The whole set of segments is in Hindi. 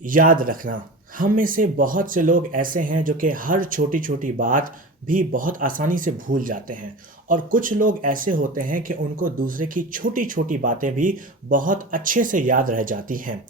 याद रखना। हम में से बहुत से लोग ऐसे हैं जो कि हर छोटी छोटी बात भी बहुत आसानी से भूल जाते हैं, और कुछ लोग ऐसे होते हैं कि उनको दूसरे की छोटी छोटी बातें भी बहुत अच्छे से याद रह जाती हैं।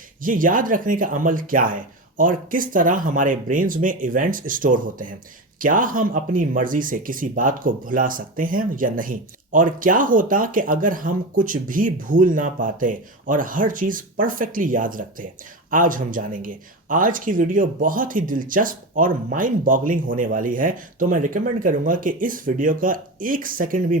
ये याद रखने का अमल क्या है और किस तरह हमारे ब्रेन्स में इवेंट्स स्टोर होते हैं? क्या हम अपनी मर्जी से किसी बात को भुला सकते हैं या नहीं? और क्या होता कि अगर हम कुछ भी भूल ना पाते और हर चीज़ परफेक्टली याद रखते? आज हम जानेंगे। आज की वीडियो बहुत ही दिलचस्प और माइंड बॉगलिंग होने वाली है, तो मैं रिकमेंड करूंगा कि इस वीडियो का एक सेकंड भी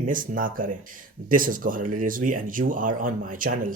मिस ना करें। This is Gauhar Ali Rizvi and you are on my channel.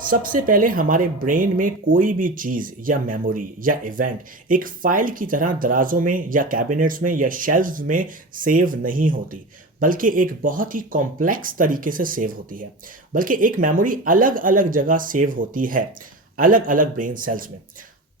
सबसे पहले हमारे ब्रेन में कोई भी चीज़ या मेमोरी या इवेंट एक फाइल की तरह दराजों में या कैबिनेट्स में या शेल्व्स में सेव नहीं होती, बल्कि एक बहुत ही कॉम्प्लेक्स तरीके से सेव होती है। बल्कि एक मेमोरी अलग अलग जगह सेव होती है, अलग अलग ब्रेन सेल्स में।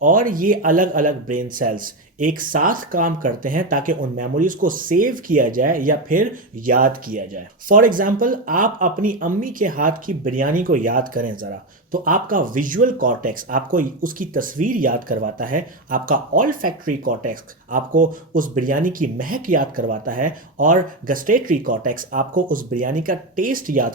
और ये अलग अलग ब्रेन सेल्स एक साथ काम करते हैं ताकि उन मेमोरीज को सेव किया जाए या फिर याद किया जाए। फॉर एग्जाम्पल, आप अपनी अम्मी के हाथ की बिरयानी को याद करें ज़रा, तो आपका विजुअल कॉर्टेक्स आपको उसकी तस्वीर याद करवाता है, आपका ऑल्फैक्टरी कॉर्टेक्स आपको उस बिरयानी की महक याद करवाता है, और गस्टेटरी कॉर्टेक्स आपको उस बिरयानी का टेस्ट याद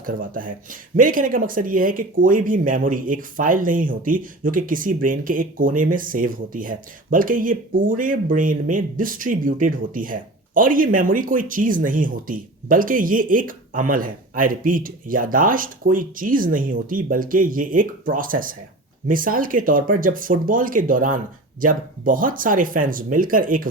करवाता है। मेरे कहने का मकसद ये है कि कोई भी मेमोरी एक फाइल नहीं होती जो कि किसी ब्रेन के एक कोने में सेव होती है, बल्कि ये पूरे ब्रेन में डिस्ट्रीब्यूटेड होती है। और ये मेमोरी कोई चीज नहीं होती, बल्कि ये एक अमल है। आई रिपीट, यादाश्त कोई चीज नहीं होती, बल्कि ये एक प्रोसेस है। मिसाल के तौर पर, जब फुटबॉल के दौरान जब बहुत सारे फैंस मिलकर एक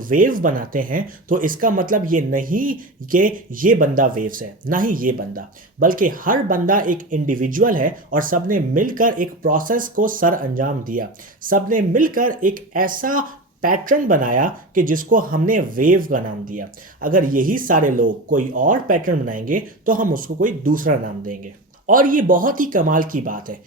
वेव बनाते हैं, तो इसका मतलब ये नहीं कि ये बंदा वेव्स है, ना ही ये बंदा, बल्कि हर बंदा एक इंडिविजुअल है और सबने मिलकर एक प्रोसेस को सर अंजाम दिया। सबने मिलकर एक ऐसा पैटर्न बनाया कि जिसको हमने वेव का नाम दिया। अगर यही सारे लोग कोई और पैटर्न बनाएंगे तो हम उसको कोई दूसरा नाम देंगे। और ये बहुत ही कमाल की बात है,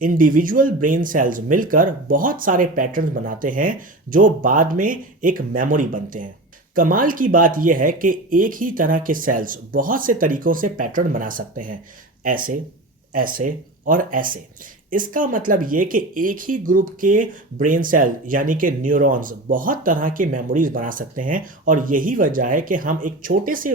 इंडिविजुअल ब्रेन सेल्स मिलकर बहुत सारे पैटर्न बनाते हैं जो बाद में एक मेमोरी बनते हैं। कमाल की बात यह है कि एक ही तरह के सेल्स बहुत से तरीकों से पैटर्न बना सकते हैं, ऐसे, ऐसे और ऐसे। इसका मतलब ये कि एक ही ग्रुप के ब्रेन सेल यानी कि न्यूरॉन्स बहुत तरह के मेमोरीज बना सकते हैं, और यही वजह है कि हम एक छोटे से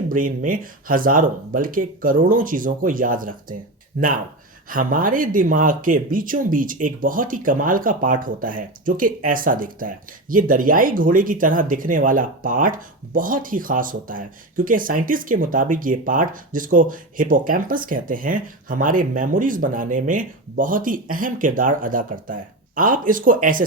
ब्रेन में हजारों बल्कि करोड़ों चीज़ों को याद रखते हैं। नाउ, हमारे दिमाग के बीचों बीच एक बहुत ही कमाल का पार्ट होता है जो कि ऐसा दिखता है। ये दरियाई घोड़े की तरह दिखने वाला पार्ट बहुत ही खास होता है, क्योंकि साइंटिस्ट के मुताबिक ये पार्ट, जिसको हिपोकैम्पस कहते हैं, हमारे मेमोरीज बनाने में बहुत ही अहम किरदार अदा करता है। आप इसको ऐसे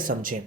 समझें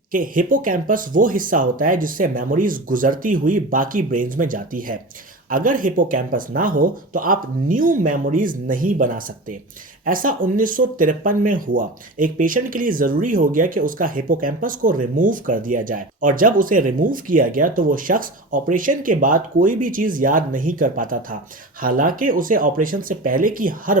कि हिपोकैम्पस वो हिस्सा होता है जिससे मेमोरीज गुजरती हुई बाकी ब्रेन्स में जाती है। अगर हिपोकैम्पस ना हो तो आप न्यू मेमोरीज नहीं बना सकते। ऐसा 1953 में हुआ। एक पेशेंट के लिए ज़रूरी हो गया कि उसका हिपोकैम्पस को रिमूव कर दिया जाए, और जब उसे रिमूव किया गया तो वो शख्स ऑपरेशन के बाद कोई भी चीज़ याद नहीं कर पाता था, हालांकि उसे ऑपरेशन से पहले की हर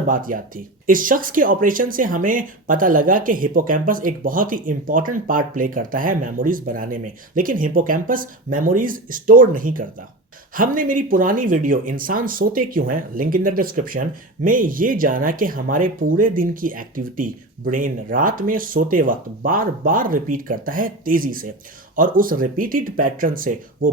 बात याद थी। इस शख्स के ऑपरेशन से हमें पता लगा कि हिपोकैम्पस एक बहुत ही इंपॉर्टेंट पार्ट प्ले करता है मेमोरीज बनाने में, लेकिन हिपोकैम्पस मेमोरीज स्टोर नहीं करता। हमने मेरी पुरानी वीडियो इंसान सोते क्यों हैं, लिंक इन द डिस्क्रिप्शन, में ये जाना कि हमारे पूरे दिन की एक्टिविटी ब्रेन रात में सोते वक्त बार बार रिपीट करता है तेजी से, और उस रिपीटेड पैटर्न से वो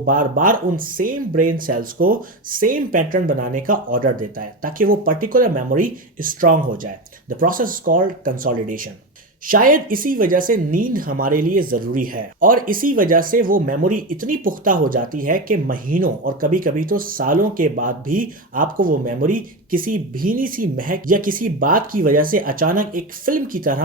बार बार उन सेम ब्रेन सेल्स को सेम पैटर्न बनाने का ऑर्डर देता है ताकि वो पर्टिकुलर मेमोरी स्ट्रांग हो जाए। The process is called consolidation. शायद इसी वजह से नींद हमारे लिए ज़रूरी है, और इसी वजह से वो मेमोरी इतनी पुख्ता हो जाती है कि महीनों और कभी कभी तो सालों के बाद भी आपको वो मेमोरी किसी भीनी सी महक या किसी बात की वजह से अचानक एक फिल्म की तरह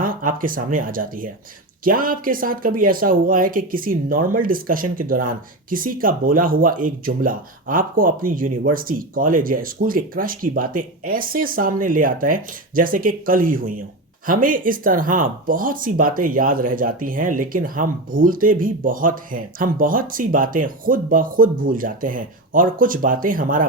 आपके सामने आ जाती है। क्या आपके साथ कभी ऐसा हुआ है कि किसी नॉर्मल डिस्कशन के दौरान किसी का बोला हुआ एक जुमला आपको अपनी यूनिवर्सिटी, कॉलेज या स्कूल के क्रश की बातें ऐसे सामने ले आता है जैसे कि कल ही हुई हों? हमें इस तरह बहुत सी बातें याद रह जाती हैं, लेकिन हम भूलते भी बहुत हैं। हम बहुत सी बातें खुद ब खुद भूल जाते हैं, और कुछ बातें हमारा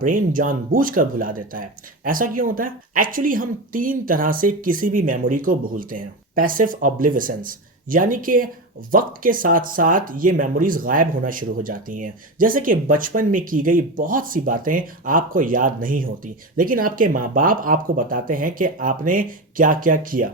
ब्रेन जानबूझकर भुला देता है। ऐसा क्यों होता है? एक्चुअली हम तीन तरह से किसी भी मेमोरी को भूलते हैं। पैसिव ऑब्लिविसेंस, यानी कि वक्त के साथ साथ ये मेमोरीज गायब होना शुरू हो जाती हैं। जैसे कि बचपन में की गई बहुत सी बातें आपको याद नहीं होती, लेकिन आपके माँ बाप आपको बताते हैं कि आपने क्या क्या किया।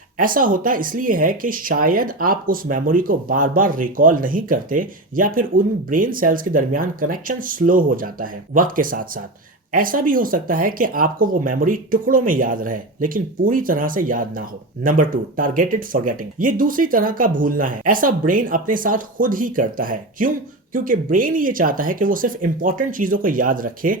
ऐसा होता इसलिए है कि शायद आप उस मेमोरी को बार बार रिकॉल नहीं करते, या फिर उन ब्रेन सेल्स के दरमियान कनेक्शन स्लो हो जाता है वक्त के साथ साथ। ऐसा भी हो सकता है कि आपको वो मेमोरी टुकड़ों में याद रहे लेकिन पूरी तरह से याद ना हो। Number 2, targeted forgetting. ये दूसरी तरह का भूलना है। ऐसा ब्रेन अपने साथ खुद ही करता है। क्यों? क्योंकि ब्रेन ये चाहता है कि वो सिर्फ इंपॉर्टेंट चीजों को याद रखे,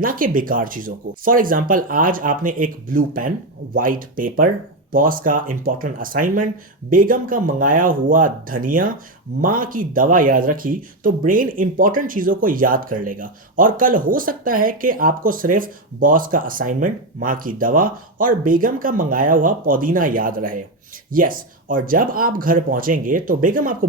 ना कि बेकार चीजों को। फॉर एग्जाम्पल, आज आपने एक blue pen, white paper, boss का इंपॉर्टेंट असाइनमेंट, बेगम का मंगाया हुआ धनिया, माँ की दवा याद रखी, तो ब्रेन इंपॉर्टेंट चीज़ों को याद कर लेगा। और कल हो सकता है कि आपको सिर्फ बॉस का असाइनमेंट, माँ की दवा और बेगम का मंगाया हुआ पुदीना याद रहे। यस, और जब आप घर पहुंचेंगे तो बेगम आपको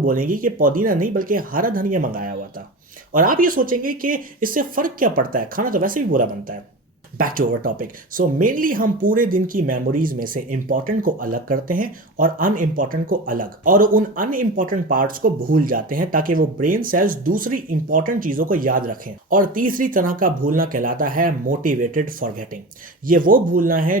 बोलेंगी कि पुदीना नहीं बल्कि हरा धनिया मंगाया हुआ था। और आप ये सोचेंगे कि इससे फर्क क्या पड़ता है, खाना तो वैसे भी बुरा बनता है। Back to our topic. So mainly हम पूरे दिन की मेमोरीज में से इंपॉर्टेंट को अलग करते हैं और अनइम्पॉर्टेंट को अलग, और उन अनइम्पॉर्टेंट पार्ट्स को भूल जाते हैं ताकि वो ब्रेन सेल्स दूसरी इंपॉर्टेंट चीजों को याद रखें। और तीसरी तरह का भूलना कहलाता है मोटिवेटेड फॉरगेटिंग। ये वो भूलना है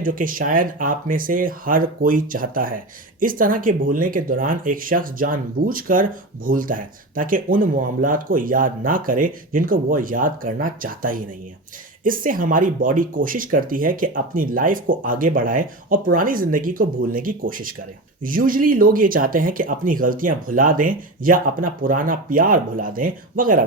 जो कि शायद आप में से हर कोई चाहता है। इस तरह के भूलने के दौरान एक शख्स जानबूझकर भूलता है ताकि उन मामलात को याद ना करे जिनको वो याद करना चाहता ही नहीं है। इससे हमारी बॉडी कोशिश करती है कि अपनी लाइफ को आगे बढ़ाए और पुरानी जिंदगी को भूलने की कोशिश करें। यूजुअली लोग ये चाहते हैं कि अपनी गलतियां भुला दें या अपना पुराना प्यार भुला दें, वगैरह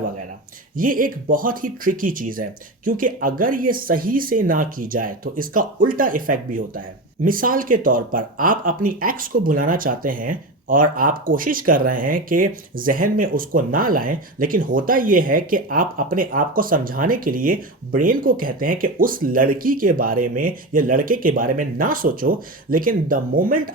वगैरह। ये एक बहुत ही ट्रिकी चीज़ है, क्योंकि अगर ये सही से ना की जाए तो इसका उल्टा इफेक्ट भी होता है। मिसाल के तौर पर, आप अपनी एक्स को भुलाना चाहते हैं और आप कोशिश कर रहे हैं कि जहन में उसको ना लाएं, लेकिन होता यह है कि आप अपने आप को समझाने के लिए ब्रेन को कहते हैं कि उस लड़की के बारे में या लड़के के बारे में ना सोचो। लेकिन द मोमेंट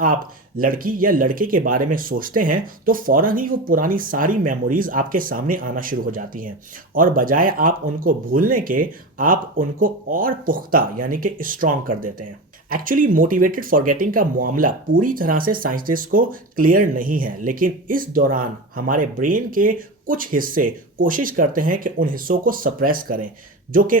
आप लड़की या लड़के के बारे में सोचते हैं तो फौरन ही वो पुरानी सारी मेमोरीज आपके सामने आना शुरू हो जाती हैं, और बजाय आप उनको भूलने के, आप उनको और पुख्ता यानी कि स्ट्रॉन्ग कर देते हैं। एक्चुअली मोटिवेटेड फॉरगेटिंग का मामला पूरी तरह से साइंटिस्ट को क्लियर नहीं है, लेकिन इस दौरान हमारे ब्रेन के कुछ हिस्से कोशिश करते हैं कि उन हिस्सों को सप्रेस करें जो कि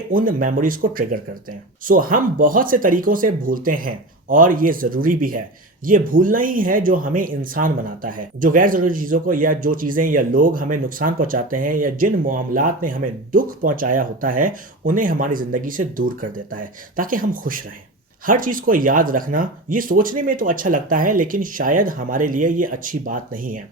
उन मेमोरीज को ट्रिगर करते हैं। सो हम बहुत से तरीकों से भूलते हैं और ये ज़रूरी भी है। ये भूलना ही है जो हमें इंसान बनाता है। जो गैर ज़रूरी चीज़ों को या जो चीज़ें या लोग हमें नुकसान पहुंचाते हैं या जिन मामलात ने हमें दुख पहुंचाया होता है, उन्हें हमारी ज़िंदगी से दूर कर देता है ताकि हम खुश रहें। हर चीज़ को याद रखना ये सोचने में तो अच्छा लगता है, लेकिन शायद हमारे लिए ये अच्छी बात नहीं है।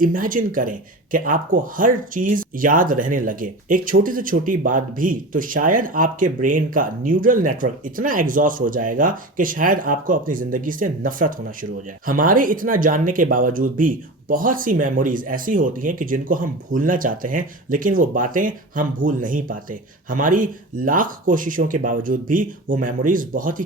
इमेजिन करें कि आपको हर चीज़ याद रहने लगे, एक छोटी से छोटी बात भी, तो शायद आपके ब्रेन का न्यूरल नेटवर्क इतना एग्जॉस्ट हो जाएगा कि शायद आपको अपनी ज़िंदगी से नफरत होना शुरू हो जाए। हमारे इतना जानने के बावजूद भी बहुत सी मेमोरीज ऐसी होती हैं कि जिनको हम भूलना चाहते हैं, लेकिन वो बातें हम भूल नहीं पाते। हमारी लाख कोशिशों के बावजूद भी वो मेमोरीज बहुत ही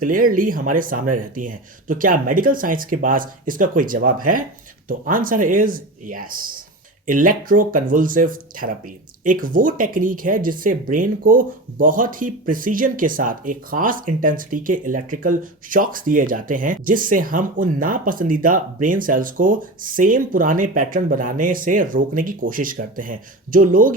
क्लियरली हमारे सामने रहती हैं। तो क्या मेडिकल साइंस के पास इसका कोई जवाब है? तो आंसर इज यस। इलेक्ट्रोकन्वुल्सिव थेरेपी एक वो टेक्निक है जिससे ब्रेन को बहुत ही प्रिसीजन के साथ एक खास इंटेंसिटी के इलेक्ट्रिकल शॉक्स दिए जाते हैं, जिससे हम उन नापसंदीदा ब्रेन सेल्स को सेम पुराने पैटर्न बनाने से रोकने की कोशिश करते हैं। जो लोग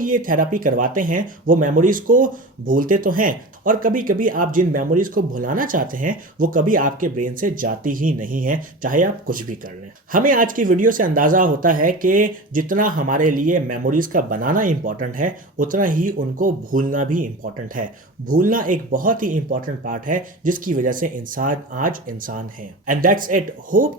ये थेरेपी करवाते हैं वो मेमोरीज को भूलते तो हैं, और कभी कभी आप जिन मेमोरीज को भुलाना चाहते हैं वो कभी आपके ब्रेन से जाती ही नहीं है, चाहे आप कुछ भी कर लें। हमें आज की वीडियो से अंदाजा होता है कि जितना हमारे लिए मेमोरीज का बनाना इंपॉर्टेंट है, उतना ही उनको भूलना भी इंपॉर्टेंट है। भूलना एक बहुत ही इंपॉर्टेंट पार्ट है जिसकी वजह से इंसान आज इंसान है। And that's it. होप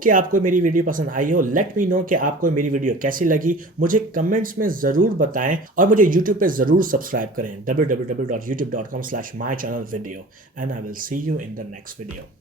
कि आपको मेरी वीडियो पसंद आई हो। लेट मी नो कि आपको मेरी वीडियो कैसी लगी, मुझे कमेंट्स में जरूर बताएं, और मुझे यूट्यूब पे जरूर सब्सक्राइब करें www.youtube.com/mychannelvideo, and I will see you in the next video.